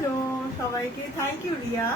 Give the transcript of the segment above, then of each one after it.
Hello সবাইকে, thank you Riya.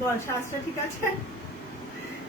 বল শ্বাসটা ঠিক আছে?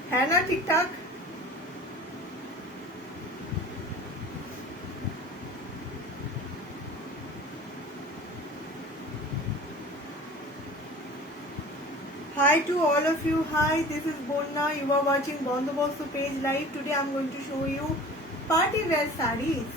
হ্যাঁ না ঠিকঠাক? Hi to all of you. Hi, this is Bonna. You are watching Bondobosto page live. Today I'm going to show you party wear sarees.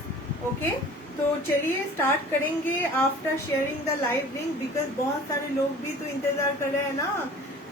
Okay? तो चलिए start करेंगे after sharing the live link, because बहुत सारे लोग भी तो इंतजार कर रहे हैं ना।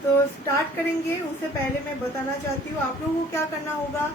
तो स्टार्ट करेंगे, उससे पहले मैं बताना चाहती हूँ आप लोगों को क्या करना होगा।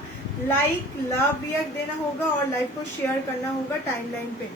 लाइक लव रिएक्ट देना होगा और लाइव को शेयर करना होगा टाइमलाइन पे।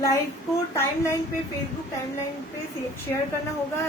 लाइव को टाइमलाइन पे, फेसबुक टाइमलाइन पे शेयर करना होगा,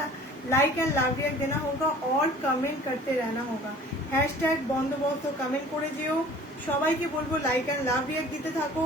लाइक एंड लव रिएक्ट देना होगा और कमेंट करते रहना होगा। हैशटैग বন্দোবস্ত কমেন্ট করে যেও। সবাইকে বলবো লাইক এন্ড লাভ রিয়েক্ট দিতে থাকো।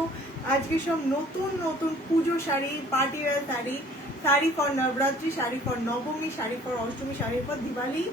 আজকে সব নতুন নতুন puja sari, party wear sari, sari for Navratri, sari for নবমী, sari for Ashtami, sari for Diwali,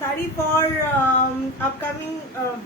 sari for upcoming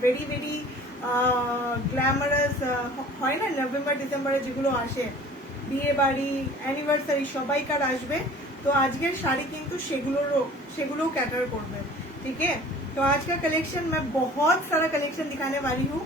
very very glamorous হয় না নভেম্বর ডিসেম্বরে যেগুলো আসে, বিয়ে বাড়ি, অ্যানিভার্সারি সবাইকার আসবে। तो आज के শাড়ি কিন্তু সেগুলো कैटर করবে, ठीक है। तो आज का कलेक्शन मैं बहुत सारा कलेक्शन दिखाने वाली हूँ।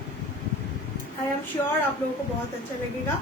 आई एम श्योर आप लोगों को बहुत अच्छा लगेगा।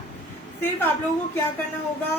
सिर्फ आप लोगों को क्या करना होगा,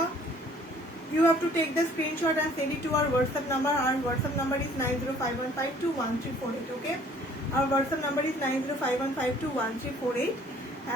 you have to take the screenshot and send it to our WhatsApp number. Our WhatsApp number is 9051521348। Okay, our WhatsApp number is 9051521348।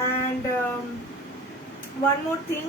And one more thing,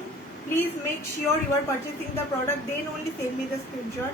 please make sure you are purchasing the product, then only send me the screenshot,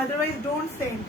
otherwise don't send।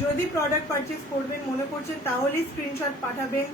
যদি product purchase করবেন মনে করছেন তাহলে screenshot পাঠাবেন,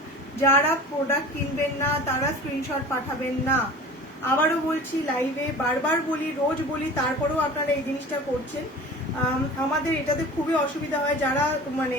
যারা product কিনবেন না তারা স্ক্রিনশট পাঠাবেন না। আবারও বলছি, লাইভে বারবার বলি, রোজ বলি, তারপরেও আপনারা এই জিনিসটা করছেন। আমাদের এটাতে খুবই অসুবিধা হয়, যারা মানে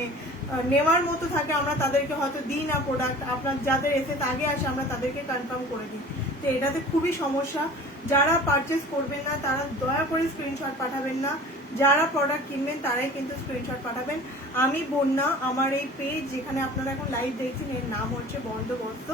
নেওয়ার মতো থাকে আমরা তাদেরকে হয়তো দিই না প্রোডাক্ট, আপনার যাদের এসে আগে আসে আমরা তাদেরকে কনফার্ম করে দিই। তো এটাতে খুবই সমস্যা। যারা পারচেজ করবেন না তারা দয়া করে স্ক্রিনশট পাঠাবেন না, যারা প্রোডাক্ট কিনবেন তারাই কিন্তু স্ক্রিনশট পাঠাবেন। আমি বন্যা, আমার এই পেজ যেখানে আপনারা এখন লাইভ দেখছেন এর নাম হচ্ছে বন্দোবস্ত।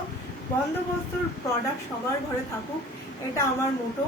বন্দোবস্তর প্রোডাক্ট সবার ঘরে থাকুক, এটা আমার মোটো।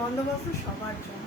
বন্দোবস্ত সবার জন্য।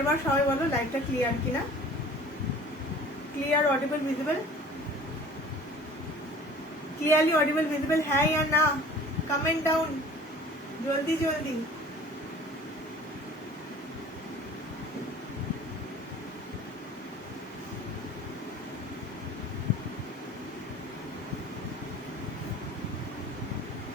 এবার সবাই বলো লাইভটা ক্লিয়ার কিনা, clear Audible visible, clearly Audible visible है या ना? कमेंट डाउन जल्दी जल्दी।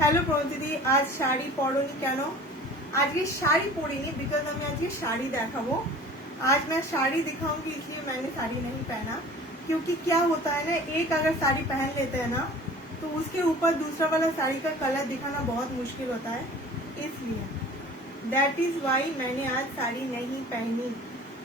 হ্যালো প্রণতিদি, আজ শাড়ি পরনি কেন? আজকে শাড়ি পরিনি बिकॉज আমি আজকে শাড়ি দেখাবো। आज मैं साड़ी दिखाऊंगी इसलिए मैंने साड़ी नहीं पहना, क्योंकि क्या होता है ना, एक अगर साड़ी पहन लेते हैं ना तो उसके ऊपर दूसरा वाला साड़ी का कलर दिखाना बहुत मुश्किल होता है, इसलिए दैट इज वाई मैंने आज साड़ी नहीं पहनी।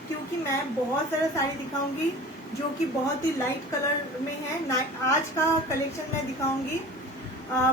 क्योंकि मैं बहुत सारा साड़ी दिखाऊंगी जो कि बहुत ही लाइट कलर में है। आज का कलेक्शन मैं दिखाऊंगी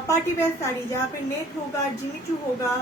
पार्टी वेयर साड़ी, जहाँ पे नेट होगा, जिमीचू होगा,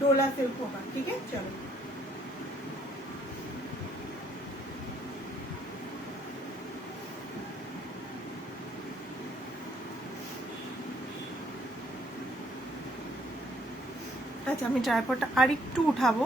डोला सिल्क होगा, ठीक है। चलो আচ্ছা, আমি ট্রাইপডটা আর একটু উঠাবো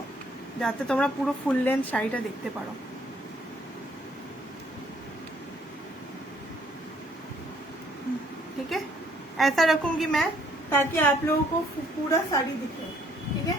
যাতে তোমরা পুরো ফুল লেন্থ শাড়িটা দেখতে পারো। ठीक है, ऐसा रखूंगी मैं ताकि आप लोगों को पूरा साड़ी दिखे, ठीक है।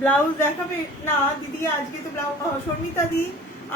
ব্লাউজ দেখাবে না দিদি? আজকে তো ব্লাউজ, শর্মিতা দি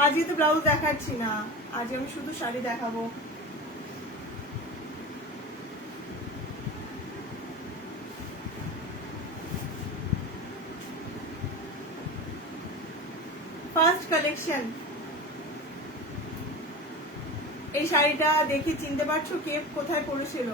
আজকে তো ব্লাউজ দেখাচ্ছি না, আজ আমি শুধু শাড়ি দেখাবো। ফার্স্ট কালেকশন, এই শাড়িটা দেখে চিনতে পারছো কে কোথায় পড়েছিল?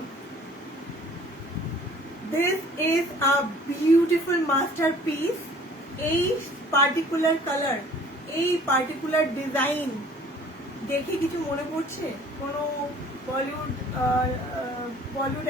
This is a beautiful masterpiece. এই পার্টিকুলার কালার, এই পার্টিকুলার ডিজাইন দেখে কিছু মনে পড়ছে কোনো বলিউড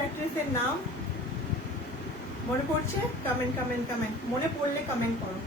অ্যাক্ট্রেসের নাম মনে পড়ছে? কমেন্ট কমেন্ট কমেন্ট, মনে পড়লে কমেন্ট করো।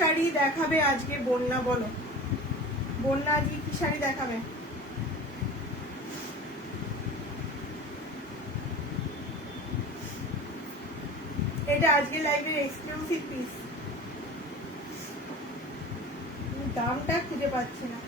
শাড়ি দেখাবে আজকে বন্যা? বলো বন্যা আজকে কি শাড়ি দেখাবে? এটা আজকে লাইভের এক্সক্লুসিভ পিস। दामটা খুঁজে পাচ্ছি না।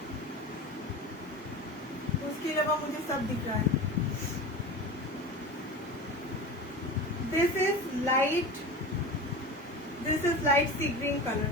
उसके अलावा मुझे सब दिख रहा है। This is light sea green color,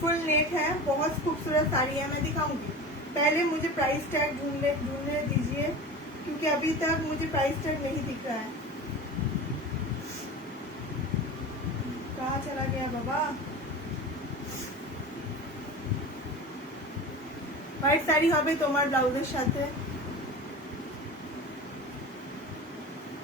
full नेक है, बहुत खूबसूरत साड़ी है। मैं दिखाऊंगी, पहले मुझे प्राइस टैग ढूंढने दीजिए क्योंकि अभी तक मुझे प्राइस टैग नहीं दिख रहा है। कहाँ चला गया बाबा? হোয়াইট শাড়ি হবে তোমার ব্লাউজের সাথে?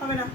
হবে না।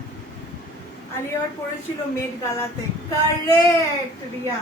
আলিয়া ভাট পরেছিল মেড গালাতে। কারেক্ট রিয়া,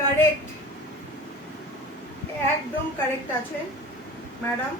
কারেক্ট, একদম কারেক্ট আছে ম্যাডাম।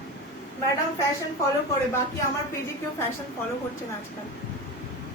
ম্যাডাম ফ্যাশন ফলো করে, বাকি আমার পেজে কেউ ফ্যাশন ফলো করছে না আজকাল।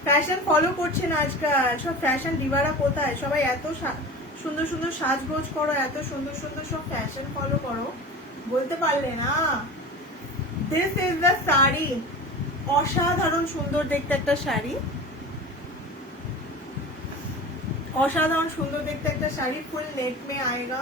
ফ্যাশন ফলো করছে না আজকাল, সব ফ্যাশন ডিভারা কোথায়? সবাই এত সুন্দর সুন্দর সাজগোজ করো, এত সুন্দর সুন্দর সব ফ্যাশন ফলো করো, বলতে পারলে না। দিস ইজ দ্য শাড়ি, অসাধারণ সুন্দর দেখতে একটা শাড়ি, অসাধারণ সুন্দর দেখতে একটা শাড়ি। ফুল नेक में आएगा,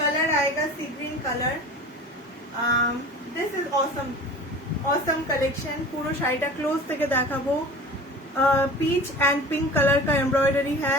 कलर आएगा sea green colour. This is awesome, awesome collection. पूरा শাড়িটা ক্লোজ থেকে দেখাবো। पीच एंड पिंक कलर का एम्ब्रॉयडरी है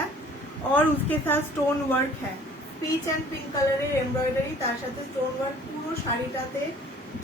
और उसके साथ स्टोन वर्क है। পিচ এন্ড পিঙ্ক কালারের এমব্রয়ডারি, তার সাথে স্টোন ওয়ার্ক, পুরো শাড়িটাতে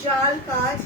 জাল কাজ।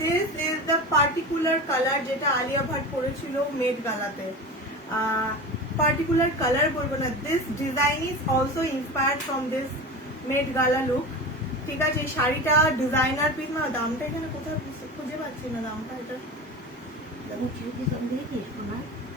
This is the particular colour যেটা আলিয়া ভাট পরেছিল মেড গালাতে। পার্টিকুলার কালার বলবো না, this design is also inspired from this made গালা লুক। ঠিক আছে, এই শাড়িটা ডিজাইনার পিস না। দামটা এখানে কোথাও খুঁজে পাচ্ছি না, দামটা এটা।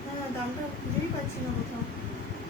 হ্যাঁ, দামটা খুঁজেই পাচ্ছি না কোথাও,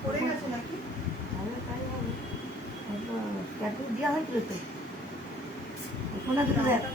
পড়ে গেছে নাকি? দেওয়া হয়েছিল তো,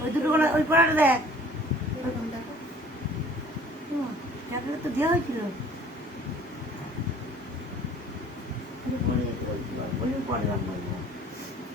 ওই দুটো ওই পড়াটা দেখ, তো দেওয়া হয়েছিল। পরে দাম বলবো,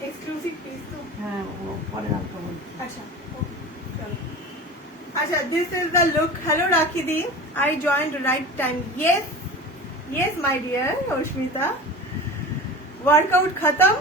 এক্সক্লুসিভ পিস তো। হ্যাঁ, পরে দাম তো বলবো। আচ্ছা চলো। আচ্ছা, this is the look. Hello রাখিদি, I joined right time. Yes yes my dear Asmita. Workout খতম,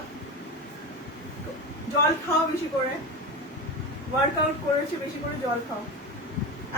জল খাও বেশি করে। ওয়ার্কআউট করেছো, বেশি করে জল খাও।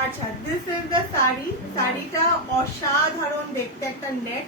আচ্ছা, দিস ইজ দ্য শাড়ি। শাড়িটা অসাধারণ দেখতে, একটা নেট,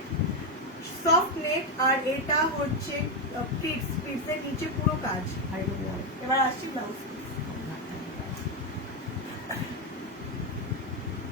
সফট নেট, আর এটা হচ্ছে প্লিটস, প্লিটসের নিচে পুরো কাজ। এবার আসছি blouse.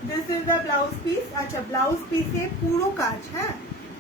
This is the blouse piece. আচ্ছা, ব্লাউজ পিসে পুরো কাজ, হ্যাঁ,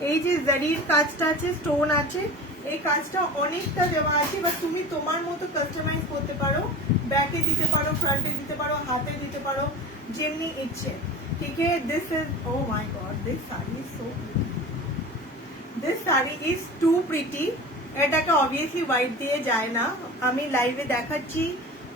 এই যে জারির কাজটা আছে, স্টোন আছে, এই কাজটা অনেকটা দেওয়া আছে। বা তুমি তোমার মতো কাস্টমাইজ করতে পারো, ব্যাকে দিতে পারো, ফ্রন্টে দিতে পারো, হাতে দিতে পারো, যেমনি ইচ্ছে। ঠিক আছে, this is, oh my god, this sari is so pretty, this sari is too pretty. এটাকে অবভিয়াসলি হোয়াইট দিয়ে যায় না, আমি লাইভে দেখাচ্ছি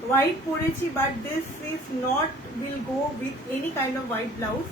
হোয়াইট পরেছি, but this is not will go with any kind of white blouse.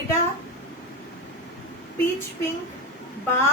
এটা পিচ পিঙ্ক বা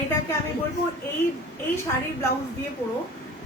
এটাকে আমি বলবো এই শাড়ির ব্লাউজ দিয়ে পরো।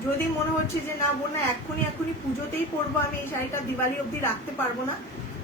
যদি মনে হচ্ছে যে না বোন, না এক্ষুনি পুজোতেই পরবো, আমি এই শাড়িটা দিওয়ালি অবধি রাখতে পারবো না,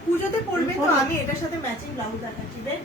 পুজোতে পরবে, তো আমি এটার সাথে ম্যাচিং ব্লাউজ দেখাচ্ছি। দেখ,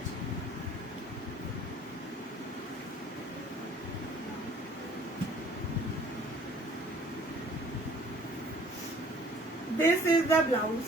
দিস ইজ দ্য ব্লাউজ।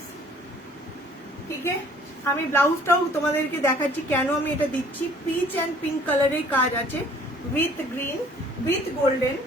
ঠিক আছে, আমি ব্লাউজটাও তোমাদেরকে দেখাচ্ছি কেন আমি এটা দিচ্ছি। পিচ অ্যান্ড পিঙ্ক কালারের কাজ আছে, উইথ গ্রিন, উইথ গোল্ডেন,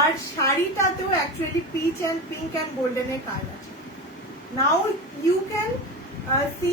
আর শাড়িটাতেও actually peach and pink and গোল্ডেনের কাজ আছে। নাও ইউ ক্যান সি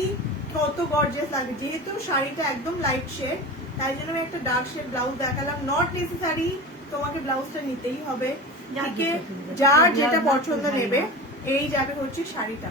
কত গর্জিয়াস লাগে। যেহেতু শাড়িটা একদম লাইট শেড, তাই জন্য আমি একটা ডার্ক শেড ব্লাউজ দেখালাম। নট নেসেসারি তোমাকে ব্লাউজটা নিতেই হবে, যার যেটা পছন্দ নেবে। এই যাবে হচ্ছে শাড়িটা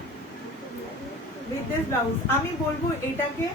with this blouse। আমি বলবো এটাকে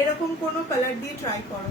এরকম কোনো কালার দিয়ে ট্রাই করো,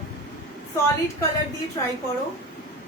সলিড কালার দিয়ে ট্রাই করো।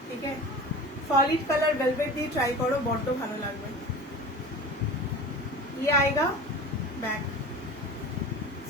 ঠিক আছে, সলিড কালার ভেলভেট দিয়ে ট্রাই করো, বড্ড ভালো লাগবে। ইয়ে আएगा बैक,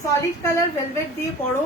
सॉलिड कलर वेलवेट দিয়ে পরো,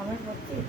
কমেন্ট করছিস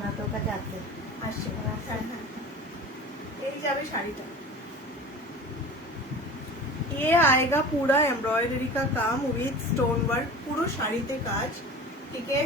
না তোর কাছে আছে আসছে হ্যাঁ হ্যাঁ এই যাবে শাড়িটা ये आएगा पूरा एम्ब्रॉयडरी का काम विद स्टोन वर्क पूरा শাড়িতে কাজ ठीक है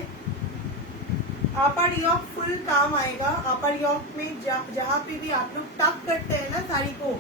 अपर योक फुल काम आएगा अपर योक में जहाँ पे भी आप लोग टक करते हैं ना साड़ी को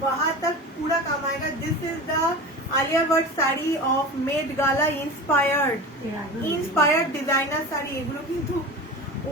वहां तक पूरा काम आएगा this is the Alia Bhatt sari of made gala inspired designer sari এগুলো কিন্তু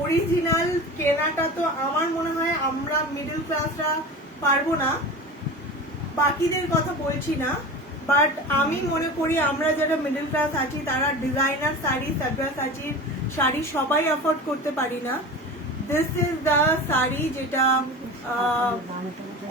অরিজিনাল কেনাটা তো আমার মনে হয় আমরা মিডল ক্লাসরা পারবো না বাকিদের কথা বলছি না বাট আমি মনে করি আমরা যারা মিডল ক্লাস আছি তারা ডিজাইনার শাড়ি সাব্যাসাচির শাড়ি সবাই অ্যাফোর্ড করতে পারি না দিস ইজ দ্য শাড়ি যেটা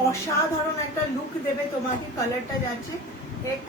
অসাধারণ একটা লুক দেবে তোমাকে কালারটা যাচ্ছে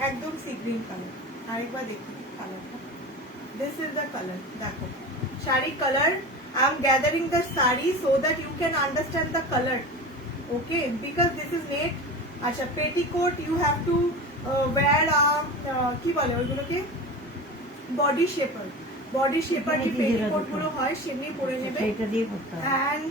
একদম সি গ্রিন কালার আরেকবার দেখি কালারটা দিস ইজ দ্য কালার দেখো sari colour I am gathering the sari so that you can understand the colour okay because this is net আচ্ছা petticoat you have to wear কি বলে ওইগুলোকে বডি শেপার যে petticoat গুলো হয় সেমনি পরে নেবে সেইটা দিয়ে করতে হবে এন্ড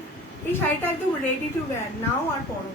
এই শাড়িটা একদম রেডি টু ওয়্যার নাও আর পরো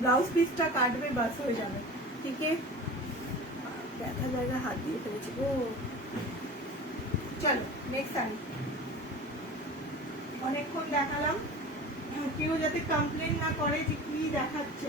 ব্লাউজ পিসটা কাটবে বাস হয়ে যাবে ঠিক আছে ব্যথা জায়গা হাত দিয়ে ফেলেছি ও চলো নেক্সট শাড়ি অনেকক্ষণ দেখালাম কেউ যাতে কমপ্লেন না করে যে কি দেখাচ্ছে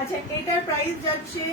আচ্ছা এটার প্রাইস যাচ্ছে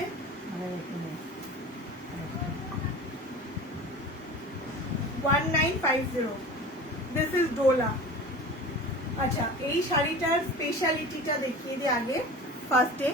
1950 দিস ইজ ডোলা আচ্ছা এই শাড়িটার স্পেশালিটিটা দেখিয়ে দিই আগে ফার্স্টে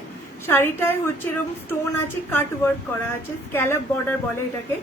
শাড়িটায় হচ্ছে এরকম স্টোন আছে কাট वर्क करा আছে स्कैलप बॉर्डर बोले এটাকে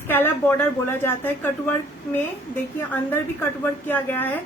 स्कैलप बॉर्डर बोला जाता है कट वर्क में देखिए अंदर भी कट वर्क किया गया है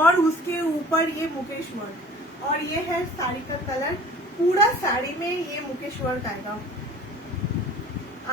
और उसके ऊपर ये मुकेश वर्क और ये है साड़ी का कलर पूरा साड़ी में ये मुकेश वर्क आएगा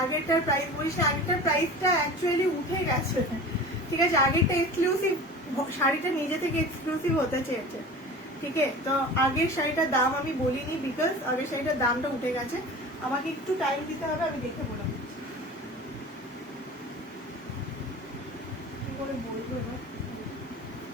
আগেরটার প্রাইস বলছি আগেরটার প্রাইসটা অ্যাকচুয়ালি উঠে গেছে ঠিক আছে আগেরটা এক্সক্লুসিভ শাড়িটা নিজে থেকে এক্সক্লুসিভ হতে চেয়েছে ঠিক আছে তো আগের শাড়িটার দাম আমি বলিনি বিকজ আগের শাড়িটার দামটা উঠে গেছে আমাকে একটু টাইম দিতে হবে আমি দেখে বলে দিচ্ছি কি করে বলবো এবার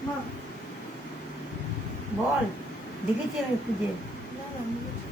মা বল দেখেছি আমি খুঁজে না না আমি বলছি।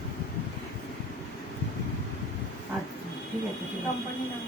আচ্ছা ঠিক আছে ঠিক আছে কোম্পানি নাম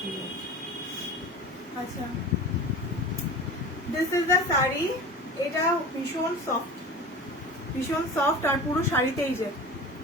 ঠিক আছে আচ্ছা দিস ইজ দ্য শাড়ি এটা ভীষণ সফট আর পুরো শাড়িতেই যে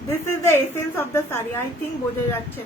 this is the essence of the sari I think বোঝা যাচ্ছে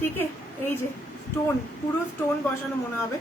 ঠিক আছে এই যে স্টোন পুরো স্টোন বসানো মনে হবে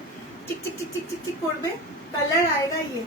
চিক चिक चिक चिक चिक चिक করবে कलर आएगा ये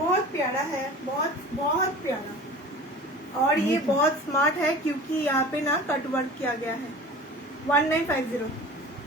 बहुत प्यारा है बहुत बहुत प्यारा और ये बहुत स्मार्ट है क्योंकि यहाँ पे ना कट वर्क किया गया है 1950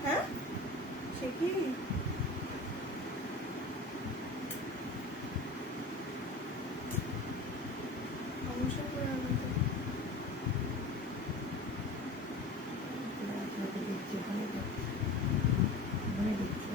है शेकी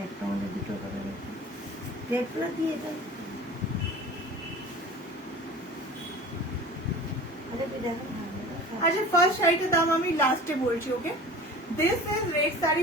একটা মধ্যে দুটো করে রেখে প্লেটগুলো দিয়ে দাও अच्छा फर्स्ट শাড়িটার দাম আমি লাস্টে বলছি okay this is red sari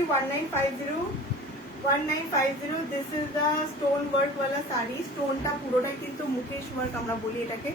1950 this is the stone work वाला শাড়ি স্টোনটা পুরোটাই কিন্তু মুকেশ ওয়ার্ক আমরা বলি এটাকে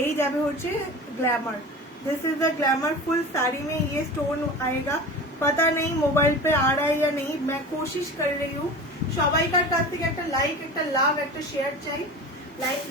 এই যাবে হচ্ছে glamour this is the glamour full sari में ये स्टोन आएगा पता नहीं मोबाइल पे आ रहा है या नहीं मैं कोशिश कर रही हूँ সবাইকার কাছ থেকে একটা লাইক একটা লাভ একটা শেয়ার চাই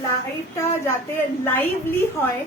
লাইভটা যাতে লাইভলি হয়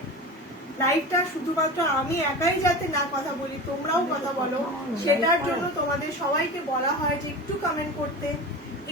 লাইভটা শুধুমাত্র আমি একাই যাতে না কথা বলি তোমরাও কথা বলো সেটার জন্য তোমাদের সবাইকে বলা হয় যে একটু কমেন্ট করতে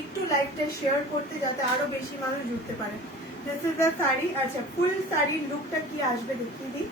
একটু লাইভটা শেয়ার করতে যাতে আরো বেশি মানুষ জুড়তে পারে দিস ইজ দ্য শাড়ি আচ্ছা ফুল শাড়ি লুকটা কি আসবে দেখিয়ে দিই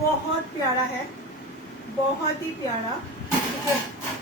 बहुत प्यारा है बहुत ही प्यारा ठीक है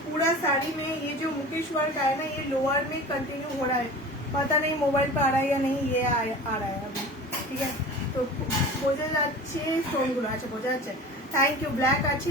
पूरा साड़ी में ये जो मुकेश वर्क आया ना ये लोअर में कंटिन्यू हो रहा है पता नहीं मोबाइल पे आ रहा है या नहीं ये आ रहा है अभी ठीक है तो বোঝা যাচ্ছে স্টোনগুলো আছে বোঝা যাচ্ছে থ্যাংক ইউ ব্ল্যাক আছে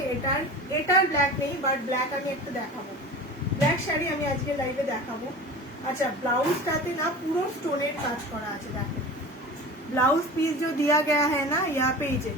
এটার ব্ল্যাক নেই বাট ব্ল্যাক আমি একটু দেখাবো ব্ল্যাক শাড়ি আমি আজকে লাইভে দেখাবো अच्छा ব্লাউজটাতে না পুরো স্টোনের কাজ করা আছে দেখো ब्लाउज पीस जो दिया गया है ना यहाँ पे ही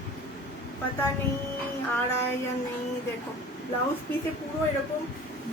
पता नहीं आ रहा है या नहीं देखो ब्लाउज पीसे পুরো এরকম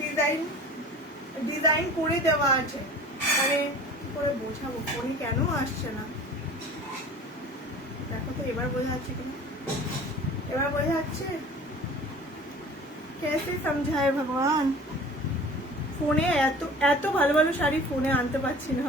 ডিজাইন ডিজাইন করে দেওয়া আছে, মানে কি করে বোঝাবো, ফোনে কেন আসছে না দেখো তো, এবার বোঝা যাচ্ছে কিনা, এবার বোঝা যাচ্ছে? कैसे समझाए भगवान, ফোনে এত এত ভালো ভালো শাড়ি ফোনে আনতে পারছি না।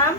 I am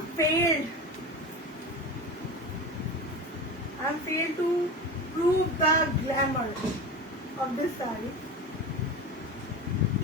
failed to prove the glamour of this sari.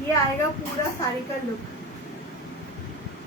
ये आएगा पूरा साड़ी का लुक,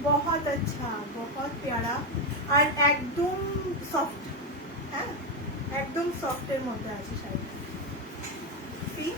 बहुत अच्छा, बहुत प्यारा और एकदम सॉफ्ट, হ্যাঁ একদম সফটের মধ্যে আছে শাড়িটা। See?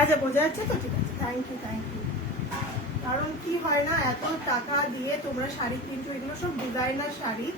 আচ্ছা বোঝা যাচ্ছে তো, ঠিক আছে, থ্যাংক ইউ। কারণ কি হয় না, এত টাকা দিয়ে তোমরা শাড়ি কিনছো, এগুলো সব ডিজাইনার শাড়ি,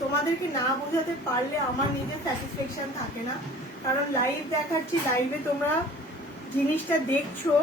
তোমাদেরকে না বোঝাতে পারলে আমার নিজের স্যাটিসফ্যাকশন থাকে না। কারণ লাইভ দেখাচ্ছি, লাইভে তোমরা জিনিসটা দেখছো,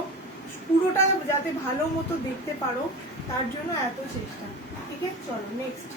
পুরোটা যাতে ভালো মতো দেখতে পারো, তার জন্য এত চেষ্টা। ঠিক আছে, চলো নেক্সট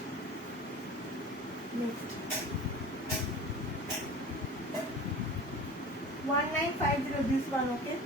1950 this one, okay?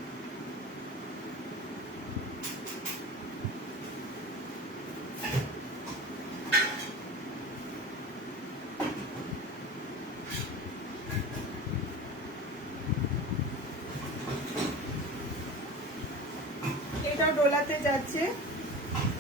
এটা ডোলাতে যাচ্ছে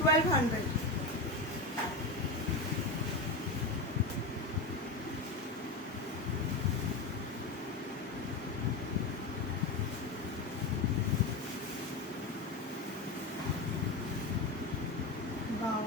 1200। Wow,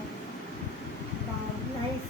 nice,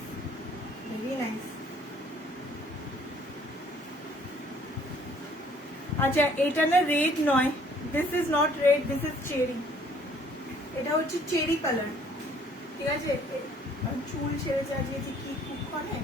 very nice। আচ্ছা এটা না রেড নয়, this is not red, this is cherry. এটা হচ্ছে চেরি কালার, ঠিক আছে? চুল ছেড়েছে আজকে, কি কুক্ষণ है,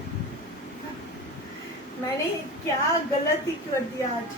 मैंने क्या गलती कर दिया आज,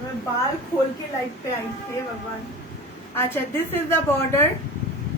मैं बाल खोल के लाइफ पे आई, हे भगवान। আচ্ছা দিস ইজ দ্য বর্ডার,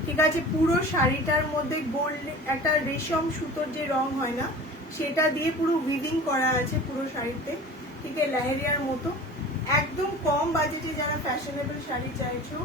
ঠিক আছে? পুরো শাড়িটার মধ্যে গোল্ড একটা রেশম সুতোর যে রং হয় না, সেটা দিয়ে পুরো উইভিং করা আছে পুরো শাড়িতে, ঠিক আছে? লেহেরিয়ার মতো, একদম কম বাজেটে যারা ফ্যাশনেবল শাড়ি চাইছো,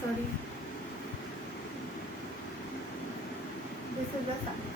sorry, this is the sari.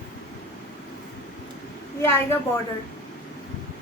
ये आएगा बॉर्डर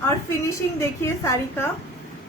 और फिनिशिंग देखिए साड़ी का,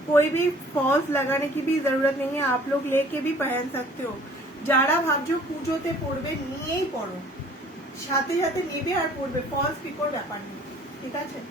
कोई भी फॉल्स लगाने की भी जरूरत नहीं है, आप लोग लेके भी पहन सकते हो। যারা ভাবছো পুজোতে পরবে, নিয়েই পরো, সাথে সাথে নেবে আর পরবে, ফলস পিকোর ব্যাপার নেই, ঠিক আছে?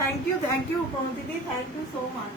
थैंक यू दीदी, thank you so much.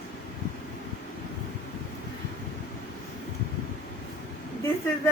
This is the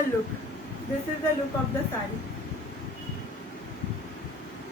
look of the sari.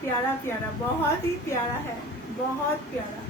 प्यारा प्यारा, बहुत ही प्यारा है, बहुत प्यारा।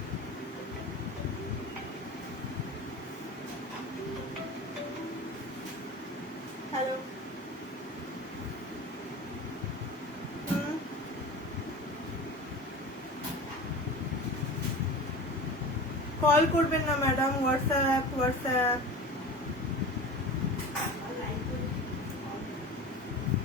हेलो, কল করবেন না madam, WhatsApp.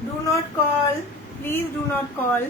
Do not call, please do not call.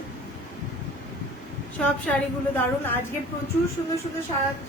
সব শাড়িগুলো দারুন, আজকে প্রচুর সুন্দর সুন্দর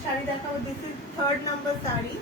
শাড়ি দেখাবো। This is 3rd number sari.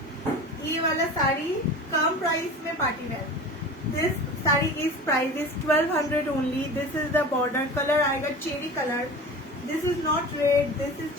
ये वाला साड़ी कम प्राइस में party wear. This sari is price is 1200 only. This is the border colour आएगा cherry colour. This is not red, this is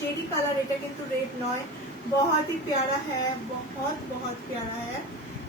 cherry colour. এটা কিন্তু রেড নয়, बहुत ही प्यारा है, बहुत प्यारा है।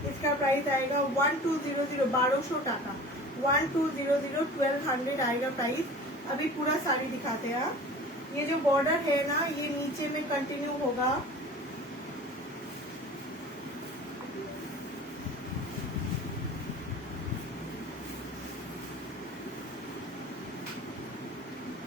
इसका प्राइस आएगा 1200, 1200 টাকা, 1200, 1200 आएगा प्राइस। अभी पूरा साड़ी दिखाते हैं। ये जो बॉर्डर है ना, ये नीचे में कंटिन्यू होगा।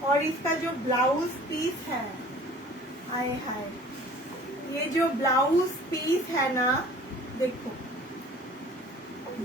और इसका जो ब्लाउज पीस है, आए हाय, ये जो ब्लाउज पीस है ना, देखो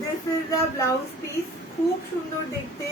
this is the blouse piece, খুব সুন্দর দেখতে,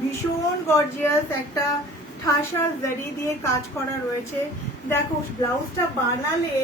ভীষণ গর্জিয়াস, একটা ঠাসা জারি দিয়ে কাজ করা রয়েছে। দেখো ব্লাউজটা বানালে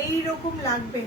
এই রকম লাগবে।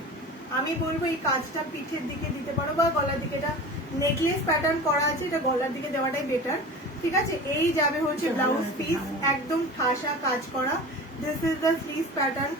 আমি বলবো এই কাজটা পিঠের দিকে দিতে পারো বা গলার দিকে, এটা নেকলেস প্যাটার্ন করা আছে, এটা গলার দিকে দেওয়াটাই বেটার। ঠিক আছে, এই যাবে হচ্ছে ব্লাউজ পিস, একদম ঠাসা কাজ করা। This is the sleeve pattern.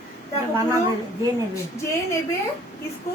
जे नेबे इसको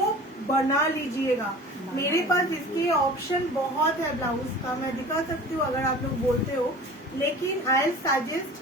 बना लीजिएगा। मेरे पास इसके ऑप्शन बहुत है ब्लाउज का, मैं दिखा सकती हूँ अगर आप लोग बोलते हो, लेकिन आई सजेस्ट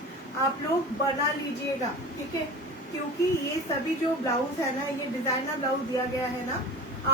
आप लोग बना लीजिएगा, ठीक है, क्योंकि ये सभी जो ब्लाउज है ना, ये डिजाइनर ब्लाउज दिया गया है ना,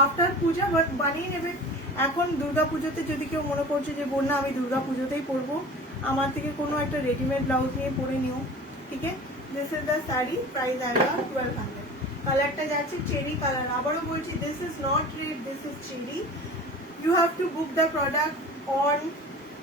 आफ्टर पूजा বানিয়ে নেবে। এখন দুর্গা পুজোতে যদি কেউ মনে করছে যে বোন না আমি দুর্গা পুজোতেই পরবো, আমার থেকে কোনো একটা রেডিমেড ব্লাউজ নিয়ে পরে নিও, ঠিক আছে। This is the sari, price আएगा 1200। কালারটা যাচ্ছে চেরি কালার, আবারও বলছি this is not red, this is cherry. You have to book the product on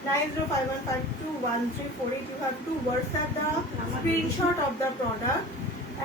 9051521348. You have to WhatsApp the screenshot of the product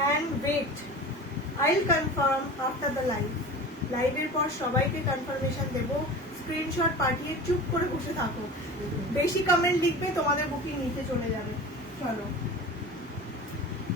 and wait. I'll confirm after the live. লাইভের পর সবাইকে confirmation দেব, screenshot পাঠিয়ে চুপ করে বসে থাকো, বেশি comment লিখবে তোমাদের বুকিং নিতে চলে যাবে। চলো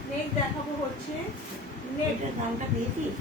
নেক্সট দেখাবো হচ্ছে নেটের দামটা পেয়েছিস?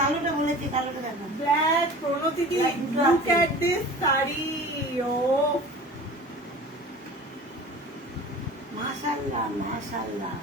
কালোটা বলেছি, কালোটা দেখো। Black Pranati di, look at this sari, ও মাশাআল্লাহ মাশাআল্লাহ।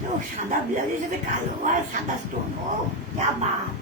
তো সাদা ব্লাউজের সাথে কালো আর সাদা স্টোন, ও क्या बात।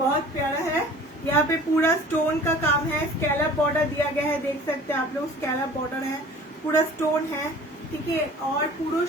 बहुत प्यारा है। यहाँ पे पूरा स्टोन का काम है, स्कैलप बॉर्डर दिया गया है, देख सकते हैं आप लोग, स्कैलप बॉर्डर है, पूरा स्टोन है, ठीक है। और পুরো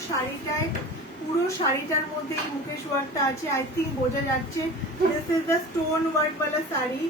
শাড়িটার মধ্যে এই মুকেশ ওয়ার্কটা আছে, আই থিঙ্ক বোঝা যাচ্ছে। This is the stone work वाला শাড়ি।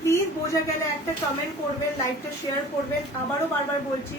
প্লিজ বোঝা গেলে একটা কমেন্ট করবেন, লাইভটা শেয়ার করবেন। আবারও বারবার বলছি,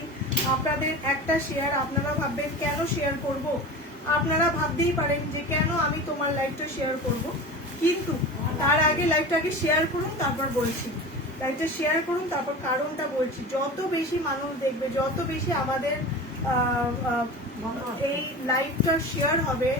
আপনাদের একটা শেয়ার, আপনারা ভাববেন কেন শেয়ার করব, আপনারা ভাবতেই পারেন যে কেন আমি তোমার লাইভটা শেয়ার করব, কিন্তু তার আগে লাইভটাকে শেয়ার করুন, তারপর বলছি। লাইভটা শেয়ার করুন, তারপর কারণটা বলছি। যত বেশি মানুষ দেখবে, যত বেশি আমাদের এই লাইভটা শেয়ার হবে,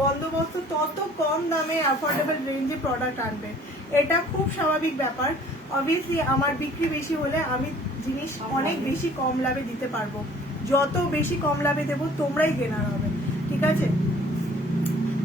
বন্দোবস্ত তত কম দামে অ্যাফোর্ডেবল রেঞ্জে প্রোডাক্ট আনবে। এটা খুব স্বাভাবিক ব্যাপার। অবভিয়াসলি আমার বিক্রি বেশি হলে আমি জিনিস অনেক বেশি কম লাভে দিতে পারবো। যত বেশি কম লাভে দেবো তোমরাই কেনার হবে, ঠিক আছে।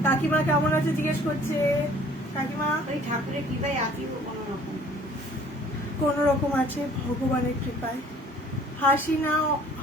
কাকিমা কেমন আছে জিজ্ঞেস করছে। কাকিমা ওই ঠাকুরের কৃপায় আছি কোন রকম আছে, ভগবানের কৃপায়।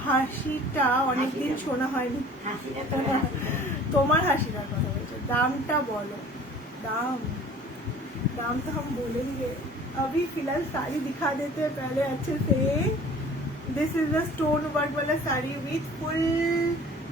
হাসিটা অনেকদিন শোনা হয়নি। তোমার হাসিটার কথা বলছো, দামটা বলো। दाम तो हम बोलेंगे, अभी फिलहाल साड़ी दिखा देते हैं पहले अच्छे से। This is the stone work वाला साड़ी विथ फुल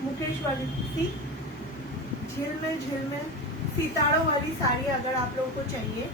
मुकेश वाली सी झिलमिल सितारों वाली साड़ी अगर आप लोगों को चाहिए।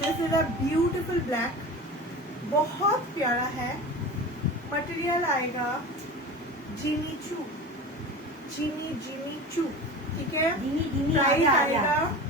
This is a beautiful black, बहुत प्यारा है। मटेरियल आएगा जिमी चू, ठीक है।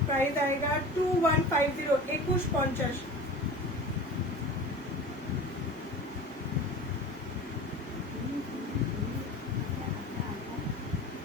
प्राइस आएगा 2150, 2150।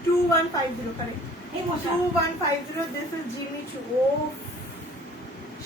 2150 correct, 2150। This is Jimmy Choo. O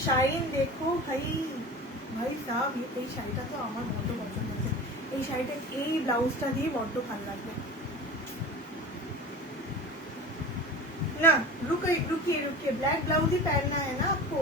shine দেখো ভাই সাহেব, এই শাড়িটা তো আমার বড্ড পছন্দ হয়েছে। এই শাড়িটা এই ব্লাউজটা দিয়ে বড্ড ভালো লাগবে ना। रुकिए, ब्लैक ब्लाउज ही पहनना है ना आपको।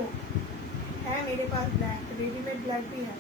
है मेरे पास ब्लैक, रेडीमेड ब्लैक भी है।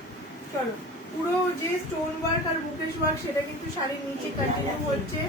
चलो পুরো যে স্টোন ওয়ার্ক আর মুকেশ ওয়ার্ক সেটা কিন্তু শাড়ির নিচে কন্টিনিউ হচ্ছে।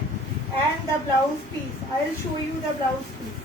And the blouse piece, I will show you the blouse piece.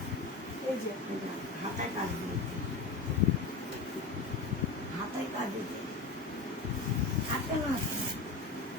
এই যে হাতায় কাজ দিয়েছে,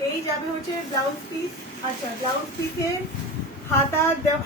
এই যাবে হচ্ছে ব্লাউজ পিস। আচ্ছা ব্লাউজ পিসে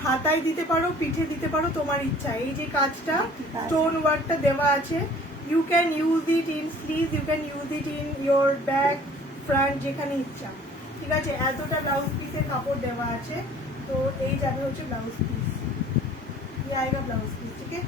হাতায় দিতে পারো, পিঠে দিতে পারো, তোমার ইচ্ছা। এই যে কাজটা স্টোন ওয়ার্কটা দেওয়া আছে, you can use it in sleeve, you can use it in your back front, যেখানে ইচ্ছা, ঠিক আছে। এতটা ব্লাউজ পিসের কাপড় দেওয়া আছে। তো এই যাবে হচ্ছে ব্লাউজ পিস, ये आएगा ब्लाउज पीस, ठीक है।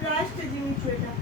Trust Jimmy Choo এটা।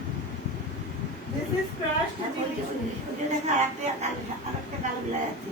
This is crushed Jimmy Choo. ওটা দেখা আরেকটা কালো বিলাস আছে,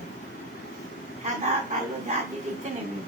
সাদা কালো যা আছে দেখতে নেবে।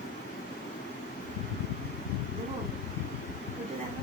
ওটা দেখো,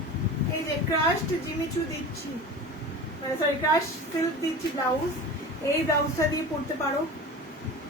এই যে ক্রাশড জিমি চু দিচ্ছি, মানে সরি ক্রাশ সিল্ক দিচ্ছি ব্লাউজ। এই ব্লাউজটা দিয়ে পরতে পারো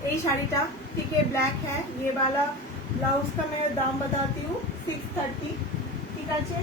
এই শাড়িটা। ठीक है, ब्लैक है ये वाला ब्लाउज का मैं दाम बताती हूँ 630। ঠিক আছে,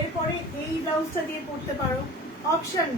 এরপরে এই ব্লাউজটা দিয়ে পরতে পারো। Option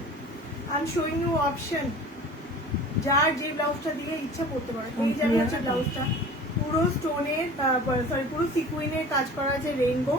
I am showing you option, যার যে ব্লাউজটা দিয়ে ইচ্ছা পরতে পারো। এই যে হচ্ছে ব্লাউজটা, পুরো স্টোনের সরি পুরো সিকুইনের কাজ করা আছে, রেইনবো।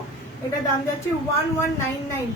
এটা দাম যাচ্ছে 1199,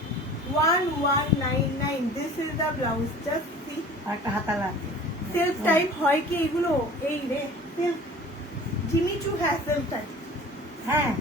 1199। This is the blouse, just see. আরেকটা হাতালা আছে। সিল্ক টাইপ হয় কি এগুলো? এই রে সিল্ক, জিমি চু হ্যাঁ সিল্ক টাইপ, হ্যাঁ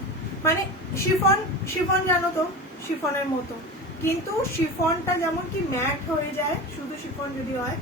মানে শিফন, শিফন জানো তো, শিফনের মতো, কিন্তু শিফনটা যেমন কি ম্যাট হয়ে যায় শুধু শিফন যদি হয়,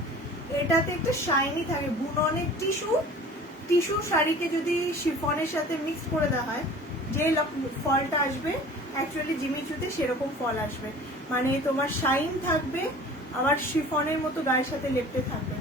এটাতে একটা শাইনি থাকে। বুননের টিস্যু শাড়িকে যদি শিফনের সাথে মিক্স করে দেওয়া হয়, যে ফলটা আসবে অ্যাকচুয়ালি জিমি চুতে সেরকম ফল আসবে, মানে তোমার শাইন থাকবে, আবার শিফনের মতো গায়ের সাথে লেপতে থাকবে।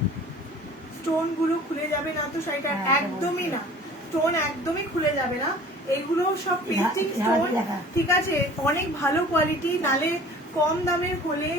স্টোন গুলো খুলে যাবে না তো শাড়িটা, একদমই না, স্টোন একদমই খুলে যাবে না। এইগুলো সব পেস্টিং স্টোন, ঠিক আছে, অনেক ভালো কোয়ালিটি। নালে কম দামের হলে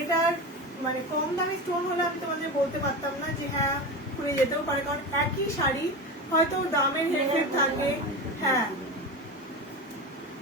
এটার মানে কম দামি স্টোন হলে আমি তোমাদের বলতে পারতাম না যে হ্যাঁ খুলে যেতেও পারে, কারণ একই শাড়ি হয়তো দামের হেরফের থাকে। হ্যাঁ,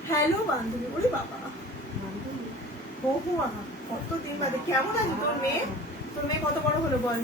হ্যালো বান্ধবী, ওরে বাবা বহু আহা, কতদিন বাদে। কেমন আছে তোর মেয়ে? তোর মেয়ে কত বড় হলো বল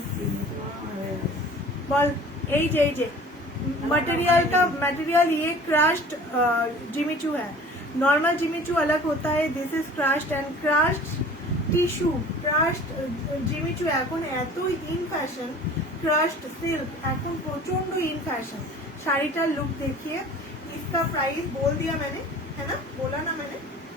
বল। এই যে मटेरियल ये क्रश्ड जिमी चू है। नॉर्मल जिमी चू अलग होता है, this is crushed and crushed tissue. Crushed Jimmy Choo এখন এতই ইন ফ্যাশন, क्रश्ड सिल्क এখন প্রচন্ড ইন ফ্যাশন। শাড়িটার লুক देखिए, इसका प्राइस बोल दिया मैंने, है ना, बोला ना मैंने,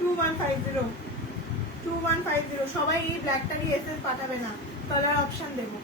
2150। সবাই এই ব্ল্যাকটারই এসএস পাঠাবে না, কালার অপশন দেবো,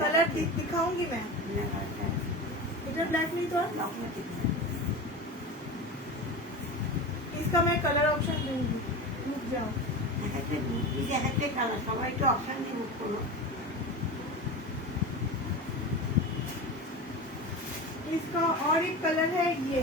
কালার दिखाऊंगी मैं। इधर ब्लैक नहीं तो इसका मैं कलर ऑप्शन दूंगी, रुक जाओ। সবাই একটু অপশন দিয়ে বুক করো। इसका और एक कलर है ये,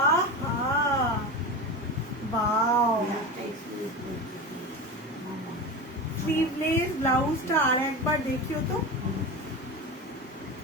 आहा वाओ। स्लीवलेस ब्लाउजটা আর একবার দেখিও তো,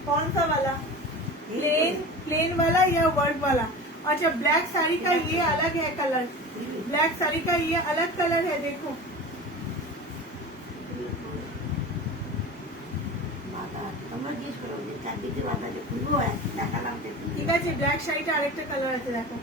कौन सा वाला, प्लेन वाला या वर्क वाला? अच्छा, ब्लैक साड़ी का ये अलग है कलर, ब्लैक साड़ी का ये अलग कलर है, देखो। ঠিক আছে, ব্ল্যাক শাড়িটা আরেকটা কালার আছে, দেখো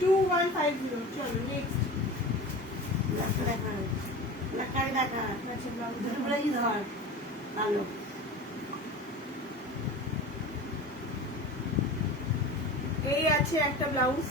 2150। চলো নেক্সট। এই আছে একটা ব্লাউজ,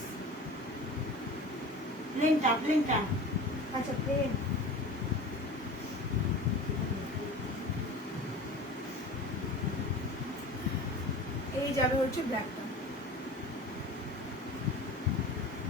প্লেনটা আচ্ছা প্লেন। এই যাবে হচ্ছে ব্ল্যাকটা,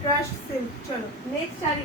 ক্রাশ সিল্ক। চলো নেক্সট শাড়ি,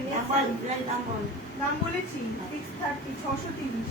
নাম বলেছি 630, 630।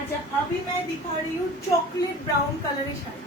अच्छा, अभी मैं दिखा रही हूँ चॉकलेट ब्राउन कलर শাড়ি।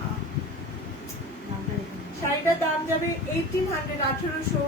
শাড়িটার দাম যাবে 1800, 1800।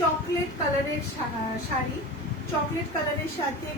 চকলেট কালারের শাড়ি, চকলেট কালারের সাথে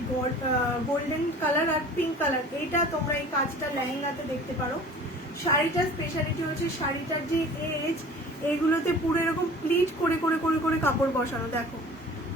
গোল্ডেন কালার আর পিঙ্ক কালার। এইটা তোমরা এই কাজটা লেহেঙ্গাতে দেখতে পারো। শাড়িটার স্পেশালিটি হচ্ছে শাড়িটার যে এজ, এগুলোতে পুরো এরকম প্লিট করে করে করে করে কাপড় বসানো, দেখো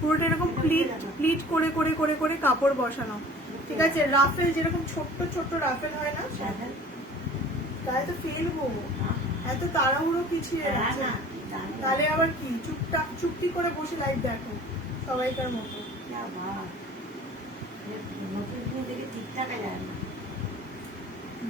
পুরোটা এরকম প্লিট করে করে করে করে কাপড় বসানো, ঠিক আছে। রাফেল যেরকম ছোট্ট ছোট্ট রাফেল হয় না, গায়ে তো ফেলবো, এত তাড়াহুড়ো পিছিয়ে যাচ্ছে, তাহলে আবার কি চুপটি করে বসে লাইভ দেখো সবাইকার মতো।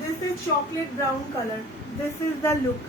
This is chocolate brown colour, this is the look.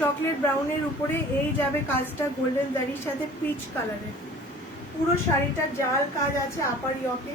Chocolate ব্রাউনের উপরে এই যাবে কাজটা গোল্ডেন জারির সাথে পিচ কালারের। পুরো শাড়িটা জাল কাজ আছে আপার ইয়কে,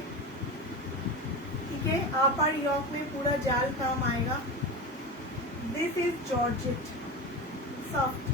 ठीक है, अपर योक में पूरा जाल काम आएगा। This is georgette soft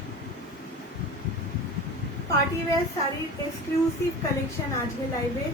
party wear sari exclusive collection आज के लाइव है।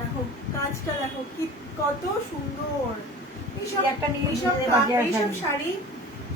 দেখো কাজটা দেখো কি কত সুন্দর। এইসব একটা নিয়ে এইসব নিয়ে বাজার এইসব শাড়ি। শাড়ি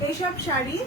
এইসব শাড়ি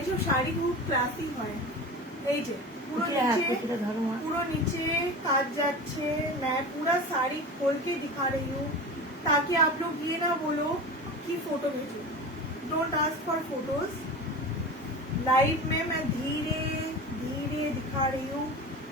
এইসব শাড়ি খুব ক্লাসি হয়। এই যে পুরো कुचिया है, নিচে कुचिया धरो वहाँ। पूरा नीचे काट जाच्छे। मैं पूरा साड़ी खोल के दिखा रही हूँ ताकि आप लोग ये ना बोलो कि फोटो भेजो। Don't ask for photos. Live में मैं धीरे धीरे दिखा रही हूँ।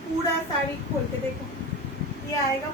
पूरा साड़ी खोल के देखो, ये आएगा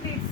प्लीट्स।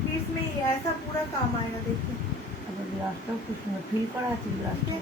प्लीट्स में ये ऐसा पूरा काम आएगा। देखो अब ब्लाउजটাও খুব সুন্দর ফিল করা আছে ठीक ব্লাউজটা। है,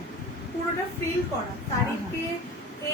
पूरा फ्रील करा साड़ी हाँ। के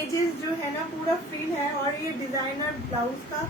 एजेस जो है ना पूरा फ्रील है। और ये डिजाइनर ब्लाउज का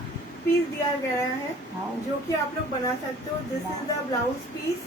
पीस दिया गया है हाँ। जो कि आप लोग बना सकते हो। This is the blouse piece.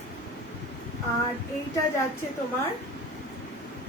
আর এইটা যাচ্ছে তোমার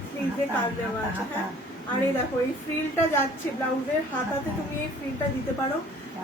স্লিভে হাতা, কাজ দেওয়া আছে। হাতা, হ্যাঁ, হাতা। আর এই দেখো এই ফ্রিলটা যাচ্ছে ব্লাউজের হাতাতে। হাতা। তুমি এই ফ্রিলটা দিতে পারো।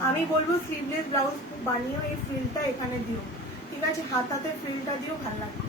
আমি বলবো স্লিভলেস ব্লাউজ বানিয়েও এই ফ্রিলটা এখানে দিও, ঠিক আছে? হাতাতে ফ্রিলটা দিও, ভালো লাগবে।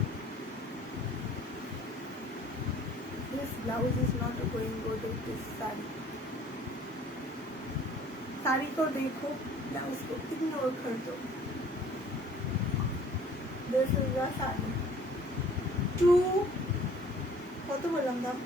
This blouse is not going good with this sari. Sari को देखो, ब्लाउज को इग्नोर कर दो। This is the sari. কত বললাম দাম?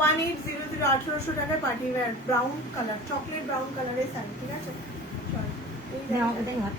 1800 1800 টাকায় party wear brown colour, chocolate brown কালারের শাড়ি, ঠিক আছে? চল এই না দেখো। ওটাই হাত।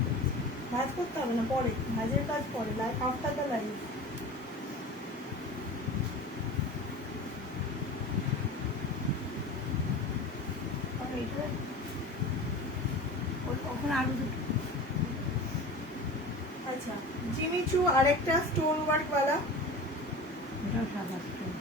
ভাঁজ করতে হবে না, পরে ভাঁজের কাজ পরে, লাইক আফটার দ্য লাইফ। আর এইটা ওখানে আরো দুটো। আচ্ছা, জিমিচু আরেকটা স্টোন ওয়ার্ক वाला। এটাও সাদা stone.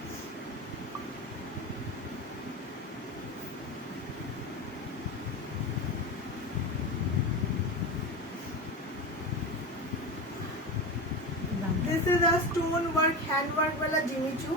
This is a stone work hand work वाला জিমিচু।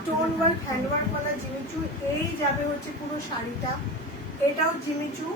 স্টোন ওয়ার্ক হ্যান্ড ওয়ার্ক वाला জিমিচু। এই যাবে হচ্ছে পুরো শাড়িটা। এটাও জিমিচু,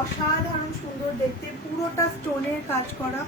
অসাধারণ সুন্দর দেখতে, পুরোটা স্টোনের কাজ করা।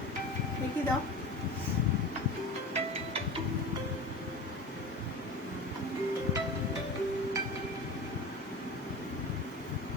দেখি দাও।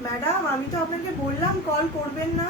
ম্যাডাম আমি তো আপনাকে বললাম কল করবেন না,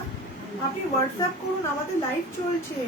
আপনি হোয়াটসঅ্যাপ করুন, আমাদের লাইভ চলছে।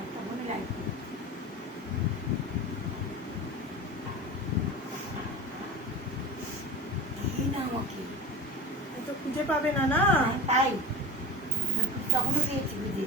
একটা মনে লাগবে। এই না আমাকে তো খুঁজে পাবে না না। আমি পাই তখনও পেয়েছি বুঝি।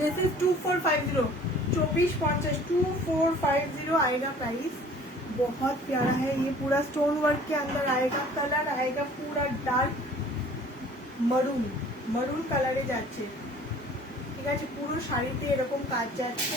दिस इज 2450 2450 2450 आएगा प्राइस। बहुत प्यारा है ये, पूरा स्टोन वर्क के अंदर आएगा। कलर आएगा पूरा डार्क मरून, मरून কালারে যাচ্ছে, ঠিক আছে? পুরো শাড়িতে এরকম কাজ যাচ্ছে।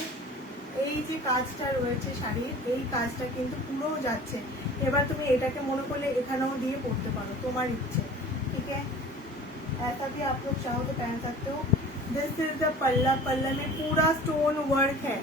এই যে কাজটা রয়েছে শাড়ির, এই কাজটা কিন্তু পুরো যাচ্ছে। এবার তুমি এটাকে মনে করলে এখানেও দিয়ে পড়তে পারো, তোমার ইচ্ছে, ठीक है? ऐसा भी आप लोग चाहो तो पहन सकते हो। दिस इज द पल्ला। पल्ला में पूरा स्टोन वर्क है।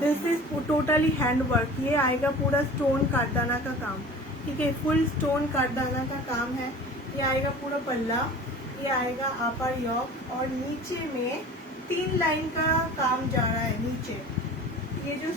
This is totally hand work. ये आएगा पूरा स्टोन कारदाना का काम, ठीक है? फुल स्टोन कारदाना का काम है। ये आएगा पूरा पल्ला, ये आएगा अपर यॉक, और नीचे में 3 लाइन का काम जा रहा है नीचे। ये जो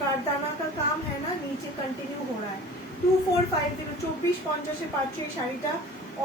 कारदाना का काम है ना, नीचे कंटिन्यू हो रहा है। 2450 2450 পাচ্ছ এই শাড়িটা।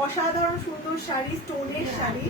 অসাধারণ সুন্দর শাড়ি, স্টোনের শাড়ি।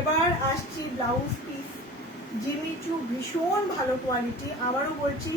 এবার আসছি ব্লাউজ পিস। জিমিচু ভীষণ ভালো কোয়ালিটি। আবারও বলছি,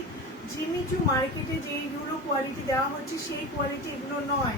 জিমিচু মার্কেটে যেইগুলো কোয়ালিটি দেওয়া হচ্ছে সেই কোয়ালিটি এগুলো নয়।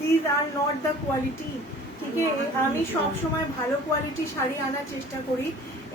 These are not the quality, ঠিক আছে? আমি সব সময় ভালো কোয়ালিটি শাড়ি আনার চেষ্টা করি।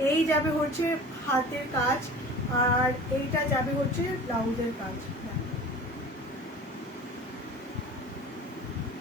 এই যাবে হচ্ছে হাতের কাজ, আর এইটা যাবে হচ্ছে ব্লাউজের কাজ।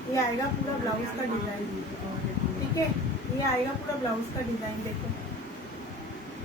ये आएगा पूरा ब्लाउज का डिजाइन, ठीक है? ये आएगा पूरा ब्लाउज का डिजाइन। देखो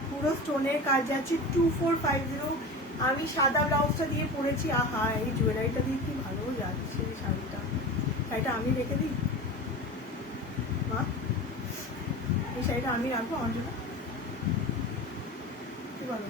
পুরো স্টোনের কাজ যাচ্ছে। 2450। আমি সাদা ব্লাউজটা দিয়ে পরেছি। আহা, এই জুয়েলারিটা দিয়ে কি ভালো যাচ্ছে শাড়িটা। শাড়িটা আমি রেখে দিই মা, এই শাড়িটা আমি রাখবো আমার জন্য, কি বলো?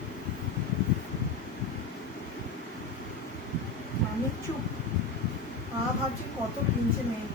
আমি চুপ। ভাবছি কত কিনছে মেয়ে।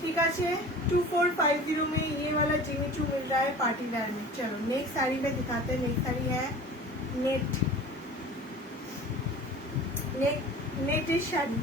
ঠিক ठीक है 2450 में ये वाला जिमी चू मिल रहा है पार्टी वेयर में। चलो नेक्स्ट साड़ी में दिखाते हैं। नेक्स्ट साड़ी है नेटिश साड़ी।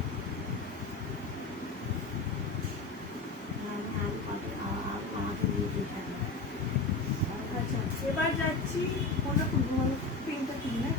আচ্ছা এবার যাচ্ছি কোনটা খুলবো বলো? পিঙ্কটা খুলি না?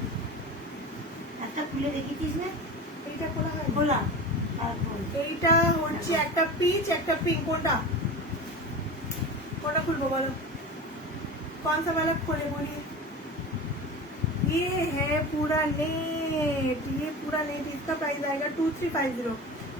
একটা খুলে রেখেছিস না? এইটা খোলা হয়? খোলা তারপর এইটা হচ্ছে একটা পিচ একটা পিঙ্ক। কোনটা কোনটা খুলবো বলো? कौन सा वाला खोले बोलिए? ये है पूरा नेट, ये पूरा नेट। इसका प्राइस आएगा 2350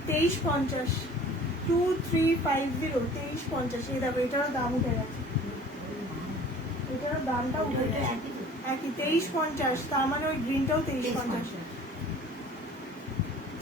2350 2350 2350। ये देखो এটারও দাম উঠে গেছে, এটারও দামটা উঠে গেছে একই 2350। তার মানে ওই গ্রিনটাও 2350।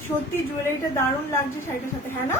সত্যি জুয়েলারিটা দারুণ লাগছে শাড়িটার সাথে, হ্যাঁ না?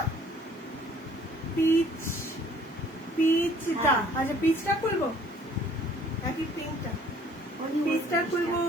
পিচটা আচ্ছা পিচটা খুলবো নাকি পিঙ্কটা? পিচটা খুলবো।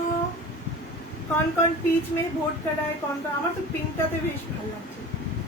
कौन कौन পিচ में ভোট कर रहा है? कौन कौन? আমার তো পিঙ্কটাতে বেশ ভালো লাগছে।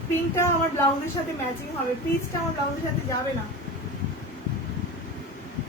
পিঙ্কটা আমার ব্লাউজের সাথে ম্যাচিং হবে, পিচটা আমার ব্লাউজের সাথে যাবে না।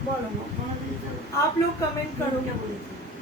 বলো आप लोग कमेंट करो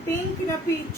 पिंक ना পিচ।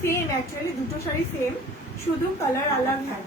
सेम एक्चुअली দুটো শাড়ি সেম, শুধু কালার আলাদা है,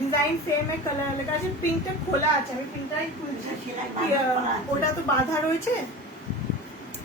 ডিজাইন সেম है, কালার আলাদা আছে। পিঙ্কটা খোলা আছে, আমি পিঙ্কটাই খুলছি। ওটা তো বাঁধা রয়েছে,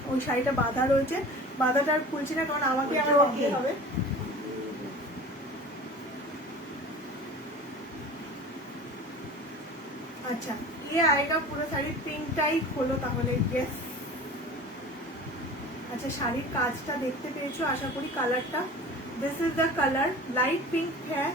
ওই শাড়িটা বাঁধা রয়েছে, বাঁধাটা আর খুলছি না কারণ আমাকে আমার ওকে হবে। अच्छा ये आएगा पूरा শাড়ি। পিঙ্কটাই খোলো তাহলে। यस अच्छा শাড়ির কাজটা দেখতে পেয়েছো আশা করি। কালারটা this is the colour, light pink है,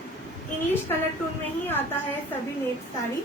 इंग्लिश कलर टोन में ही आता है सभी नेट साड़ी,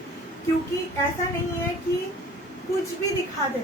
क्योंकि ऐसा नहीं है कि कुछ भी दिखा दे,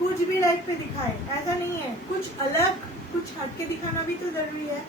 कुछ भी लाइफ पे दिखाए, ऐसा नहीं है। कुछ अलग कुछ हटके दिखाना भी तो जरूरी है।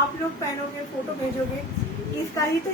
आप लोग पहनोगे फोटो भेजोगे, इसका ही तो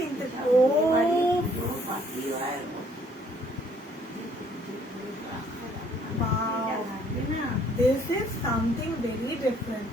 this is something very different,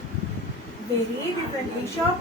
very different. এইসব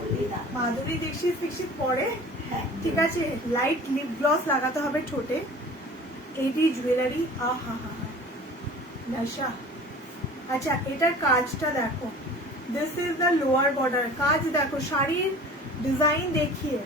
মাধুরী দীক্ষিত পরে ঠিক আছে, লাইট লিপ গ্লস লাগাতে হবে ঠোঁটে। এটি জুয়েলারি আহা হা হা नशा। अच्छा এটার কাজটা দেখো, this is the lower border. কাজ দেখো, শাড়ির डिजाइन देखिए,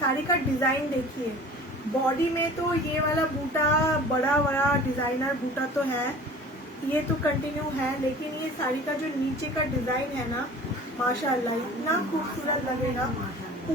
साड़ी का डिजाइन देखिए। बॉडी में तो ये वाला बूटा बड़ा बड़ा डिजाइनर बूटा तो है, ये तो कंटिन्यू है, लेकिन ये साड़ी का जो नीचे का डिजाइन है ना माशाल्लाह इतना खूबसूरत लगेगा।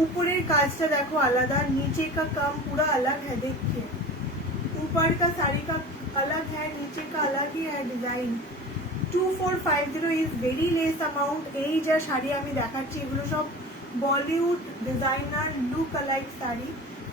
ऊपरेर काजटा देखो आलादा, नीचे का काम पूरा अलग है। देखिए ऊपर का साड़ी का अलग है, नीचे का अलग ही है design. 2450 is very less amount. এই যা শাড়ি আমি দেখাচ্ছি এগুলো সব Bollywood designer look alike sari.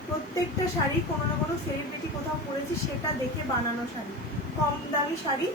প্রত্যেকটা শাড়ি কোনো না কোনো সেলিব্রিটি কোথাও পরেছে সেটা দেখে বানানো শাড়ি, কম দামি শাড়ি।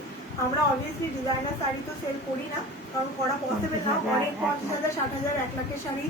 আমরা অবভিয়াসলি ডিজাইনার শাড়ি তো সেল করি না, কারণ করা পসিবল না। অনেক 50,000 60,000 1 লাখের শাড়ি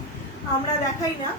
আমরা দেখাই না,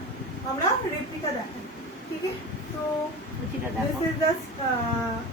আমরা রেপ্লিকা দেখাই। ঠিক আছে তো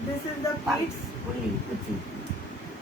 this is the piece।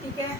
ঠিক আছে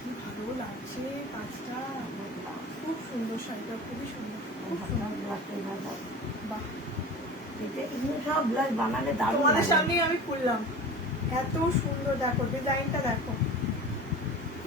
কি ভালো লাগছে কাজটা, খুব সুন্দর শাড়িটা, খুবই সুন্দর, খুব সুন্দর। বাহ তোমাদের সামনেই আমি খুললাম, এত সুন্দর। দেখো डिजाइनটা देखो,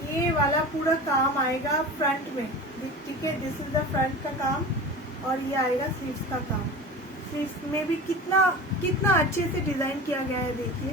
ये वाला पूरा काम आएगा फ्रंट में। ठीक है दिस इज द फ्रंट का काम, और ये आएगा स्लीव्स का काम। स्लीव्स में भी कितना कितना अच्छे से डिजाइन किया गया है। देखिए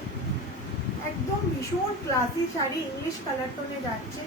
एकदम भीषण क्लासी शाड़ी, इंग्लिश कलर टोने जाच्छे,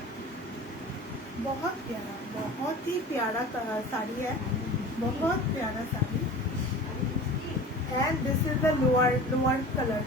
बहुत प्यारा, बहुत ही प्यारा साड़ी है, बहुत प्यारा sari. And this is the lower colour.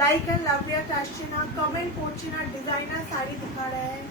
Like and love react আসছে না, कमेंट করছে না, डिजाइनर साड़ी दिखा रहा है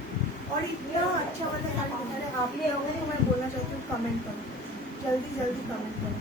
और इतना अच्छा वाला साड़ी दिखा रहा है। आप लोगों को मैं बोलना चाहती हूँ कमेंट करो, जल्दी जल्दी कमेंट करो।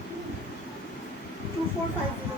2450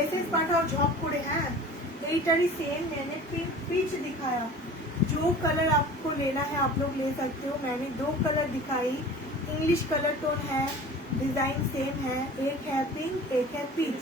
एसएस पाठाओ झप করে। হ্যাঁ এইটারই सेम मैंने पिच दिखाया, जो कलर आपको लेना है आप लोग ले सकते हो। मैंने 2 कलर दिखाई, इंग्लिश कलर टोन है, डिजाइन सेम है, एक है पिंक एक है पिच।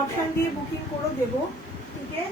ऑप्शन दिए बुकिंग करो देबो। ठीक है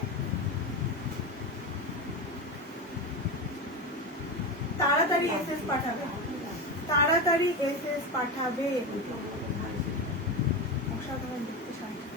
তাড়াতাড়ি এসএস পাঠাবে, তাড়াতাড়ি এসএস পাঠাবে। অসাধারণ দেখতে শাড়িটা।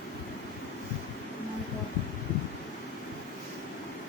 My God,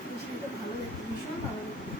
এই শাড়িটা ভালো দেখতে, ভীষণ ভালো দেখতে।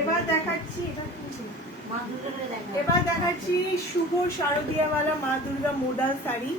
এবার দেখাচ্ছি এটা কিনছি। মা দুর্গাকে দেখা। এবার দেখাচ্ছি শুভ শারদিয়াওয়ালা মা দুর্গা মোডাল শাড়ি।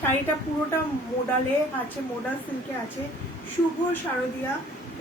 শাড়িটা পুরোটা মোডালে আছে, মোডাল সিল্কে আছে, শুভ শারদিয়া।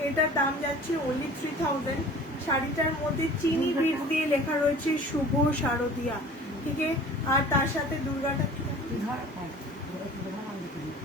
এটার দাম যাচ্ছে only 3000। শাড়িটার মধ্যে চিনি বিট দিয়ে লেখা রয়েছে শুভ শারদিয়া, ঠিক আছে। আর তার সাথে দুর্গাটা কি ধর, হ্যাঁ, ধরে তুলে ধর, আমি দেখে নিই।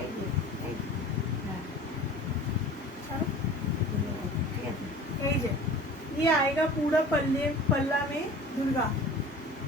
এই যে, এই, হ্যাঁ, ছাড়ো। ঠিক আছে। এই যে ये आएगा पूरा पल्ला में दुर्गा,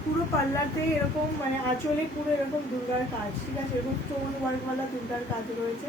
পুরো পাল্লাতে এরকম মানে আঁচলে পুরো এরকম দুর্গার কাজ, ঠিক আছে। এরকম স্টোন ওয়ার্ক ওয়ালা দুর্গার কাজ রয়েছে,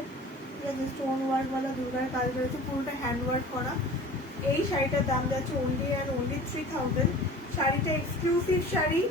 ঠিক আছে। স্টোন ওয়ার্ক ওয়ালা দুর্গার কাজ রয়েছে, পুরোটা হ্যান্ড ওয়ার্ক করা। এই শাড়িটার দাম যাচ্ছে only 3000। শাড়িটা এক্সক্লুসিভ শাড়ি,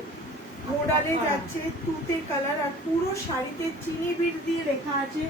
মোডালে যাচ্ছে, তুতে কালার। আর পুরো শাড়িতে চিনি বিট দিয়ে লেখা আছে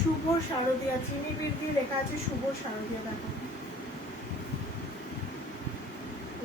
শুভ শারদিয়া, চিনি বিট দিয়ে লেখা আছে শুভ শারদিয়া। দেখো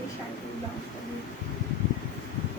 এই শাড়িটার ব্লাউজটা দিয়ে,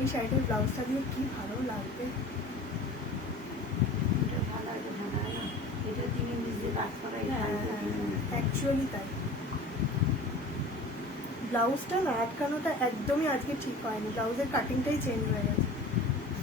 এই শাড়িটার ব্লাউজটা দিয়ে কি ভালো লাগবে। এটা সাদা, এটা সাদা না? এটা চিনি মিশ দিয়ে কাজ করা, এটা অ্যাকচুয়ালি তাই। ব্লাউজটা না আটকানোটা একদমই আজকে ঠিক হয়নি, ব্লাউজের কাটিংটাই চেঞ্জ হয়ে গেছে।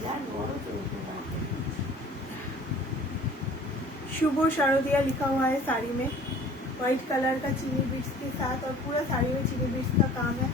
যার বড় তো ওটা রাখে। शुभ शारदिया लिखा हुआ है साड़ी में, व्हाइट कलर का चीनी बीट्स के साथ, और पूरा साड़ी में चीनी बीट्स का काम है।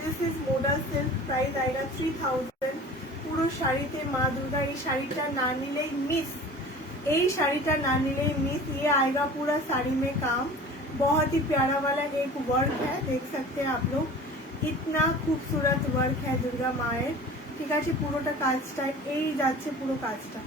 This is model silk, price आएगा 3000। পুরো শাড়িতে মা দুর্গা। এই শাড়িটা না নিলেই মিস, এই শাড়িটা না নিলেই मिस। ये आएगा पूरा साड़ी में काम, बहुत ही प्यारा वाला एक वर्क है, देख सकते हैं आप लोग। इतना खूबसूरत वर्क है दुर्गा माয়ের, ঠিক আছে। পুরোটা কাজটা এই যাচ্ছে, পুরো কাজটা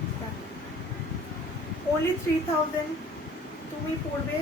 only 3000। তুমি পরবে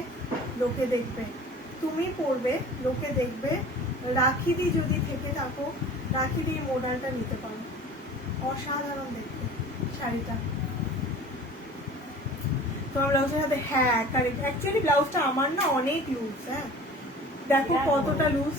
লোকে দেখবে, তুমি পরবে লোকে দেখবে। রাখি দি যদি থেকে থাকো, রাখি দি মডেলটা নিতে পারো, অসাধারণ দেখতে শাড়িটা। তোমার ব্লাউজের সাথে, হ্যাঁ কারেক্ট। অ্যাকচুয়ালি ব্লাউজটা আমার না অনেক লুজ, হ্যাঁ দেখো কতটা লুজ।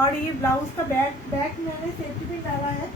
और ये ब्लाउज का बैक मैंने सेफ्टी पिन डाला है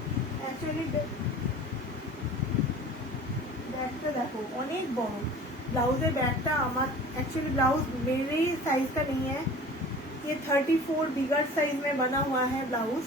एक्चुअली। ব্যাগটা দেখো অনেক বড়, ব্লাউজের ব্যাগটা আমার एक्चुअली ब्लाउज मेरे साइज का नहीं है, ये 34 बिगर साइज में बना हुआ है ब्लाउज।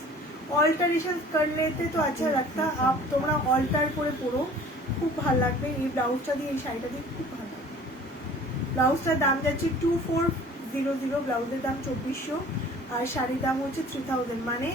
অল্টারেশন कर लेते तो अच्छा लगता। आप তোমরা অল্টার করে পরো, খুব ভালো লাগবে। এই ব্লাউজটা দিয়ে, এই শাড়িটা দিয়ে খুব ভালো লাগবে। ব্লাউজটার দাম যাচ্ছে 2400, ব্লাউজের দাম 2400, আর শাড়ির দাম হচ্ছে 3000। মানে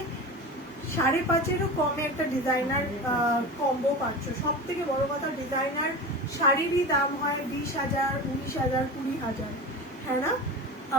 5,500-এরও কমে একটা ডিজাইনার কম্বো পাচ্ছ। সব থেকে বড় কথা, ডিজাইনার শাড়িরই দাম হয় 20,000, 19,000, 20,000, है ना।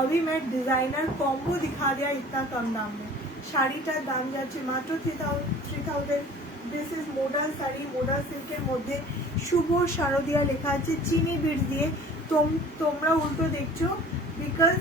अभी मैं डिजाइनर कॉम्बो दिखा दिया इतना कम दाम में। শাড়িটার দাম যাচ্ছে মাত্র 3000। This is modal sari, modal সিল্কের মধ্যে শুভ শারদিয়া লেখা আছে চিনি বিট দিয়ে। তোমরা উল্টো দেখছো, बिकॉज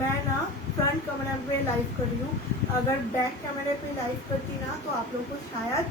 मैं ना फ्रंट कैमरा पे लाइव कर रही हूँ। अगर बैक कैमरे पे लाइव करती ना तो आप लोगों को शायद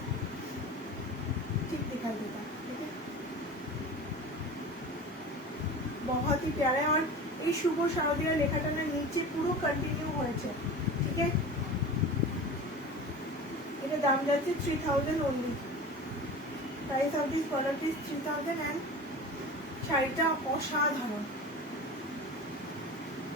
ठीक दिखाई देता, ठीक है। बहुत ही प्यारा है। और এই শুভ শারদিয়া লেখাটা না নিচে পুরো কন্টিনিউ হয়েছে, ঠিক আছে। এটা দাম যাচ্ছে 3000 only। Price of this product is 3000 and শাড়িটা অসাধারণ।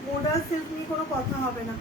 মোডাল সিল্ক নিয়ে কোনো কথা হবে না।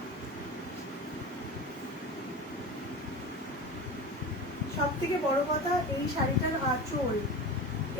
সব থেকে বড় কথা, এই শাড়িটার আঁচল,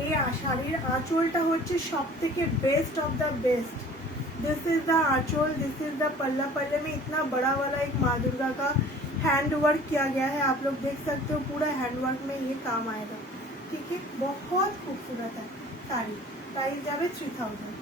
এই শাড়ির আঁচলটা হচ্ছে সব থেকে best of the best. This is the aanchal, this is the palla. पल्ले में इतना बड़ा वाला एक माँ दुर्गा का हैंड वर्क किया गया है, आप लोग देख सकते हो। पूरा हैंड वर्क में ये काम आएगा, ठीक है। बहुत खूबसूरत है साड़ी। प्राइस जावे 3000,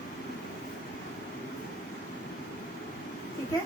ठीक है।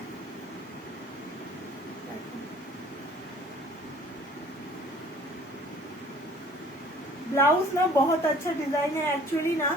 ब्लाउज ना बहुत अच्छा डिजाइन है एक्चुअली ना।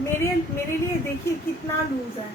मेरे लिए देखिए कितना लूज है,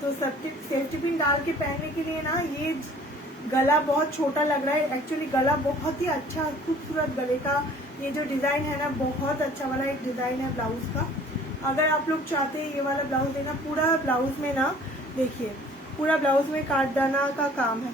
तो सेफ्टी पिन डाल के पहनने के लिए ना ये गला बहुत छोटा लग रहा है। एक्चुअली गला बहुत ही अच्छा खूबसूरत गले का ये जो डिजाइन है ना, बहुत अच्छा वाला एक डिजाइन है ब्लाउज का। अगर आप लोग चाहते हैं ये वाला ब्लाउज लेना, पूरा ब्लाउज में ना देखिए, पूरा ब्लाउज में काटदाना का काम है,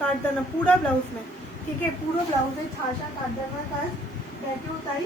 काटदाना पूरा ब्लाउज में, ठीक है, পুরো ব্লাউজে ঠাসা কাটদানার কাজ, ব্যাকেও তাই,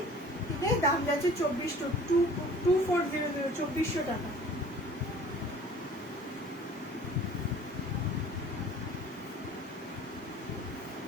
ঠিক আছে। দাম যাচ্ছে 2400 টাকা।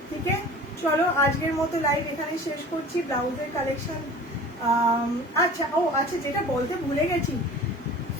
ঠিক আছে, চলো আজকের মতো লাইভ এখানে শেষ করছি। ব্লাউজের কালেকশন, আচ্ছা আচ্ছা, যেটা বলতে ভুলে গেছি,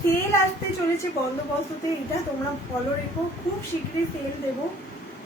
সেল আসতে চলেছে বন্দোবস্ততে, এটা তোমরা ফলো রেখো, খুব শীঘ্রই সেল দেবো।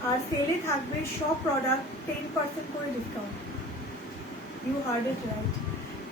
আর সেলে থাকবে সব প্রোডাক্ট 10% করে discount. You heard it right,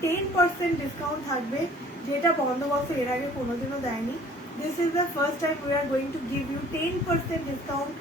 10% discount থাকবে, যেটা বন্দোবস্ত এর আগে কোনোদিনও দেয়নি। This is the first time we are going to give you 10% discount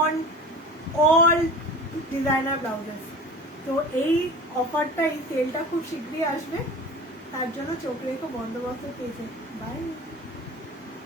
on all designer blouses. তো এই অফারটা, এই সেলটা খুব শীঘ্রই আসবে, তার জন্য চোখ রেখো বন্দোবস্ত পেয়েছে। Bye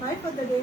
bye for the day.